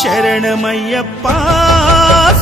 శరణమయ్యప్ప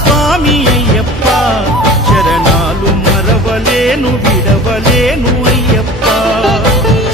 స్వామి అయ్యప్ప శరణాలు మరవలేను విడవలేను అయ్యప్ప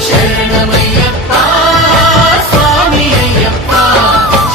శరణమయ్యప్ప స్వామి అయ్యప్ప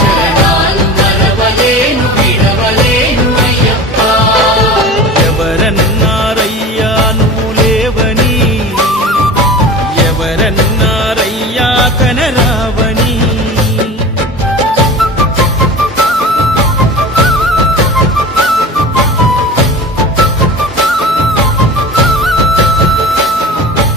శరణాలు మరవలేను విడవలేను అయ్యప్ప ఎవరన్నారయ్యా నువ్వు లేవని ఎవరన్నారయ్యా కనరావని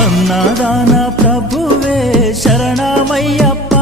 అన్నదాన ప్రభువే శరణమయ్యప్ప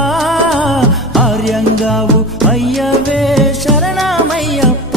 ఆర్యంగావు అయ్యవే శరణమయ్యప్ప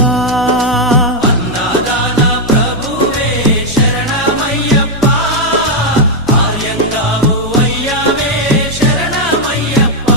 అన్నదాన ప్రభువే శరణమయ్యప్ప ఆర్యంగావు అయ్యవే శరణమయ్యప్ప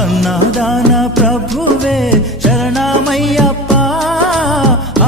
అన్నదాన ప్రభువే శరణమయ్యప్ప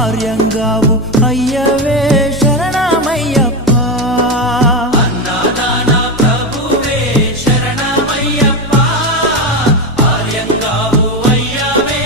ఆర్యంగావు అయ్యవే శరణమయ్యప్ప అన్నదాన ప్రభువే శరణమయ్యప్ప ఆర్యంగావు అయ్యవే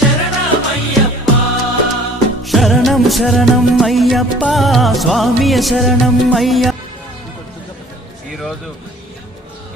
శరణమయ్యప్ప శరణం శరణం అయ్యప్ప స్వామియ శరణం అయ్యప్ప. ఈరోజు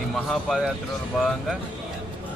ఈ మహాపాదయాత్రలో భాగంగా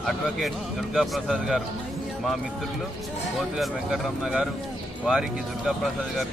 అడ్వకేట్ దుర్గాప్రసాద్ గారు మా మిత్రులు పోతుగారు వెంకటరమణ గారు వారికి దుర్గాప్రసాద్ గారు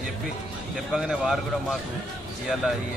చెప్పగానే వారు కూడా మాకు ఇవాళ ఈ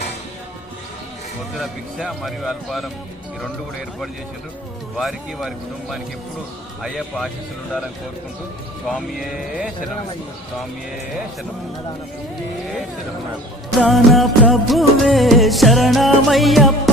పొద్దున భిక్ష మరియు అల్పారం ఈ రెండు కూడా ఏర్పాటు చేసిండ్రు. వారికి వారి కుటుంబానికి ఎప్పుడు అయ్యప్ప ఆశీస్సులు ఉండాలని కోరుకుంటూ స్వామియే శరణం స్వామియే శరణం శరణం. దాన ప్రభువే శరణమయ్యప్ప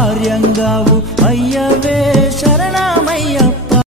ఆర్యంగావు అయ్యవే శరణ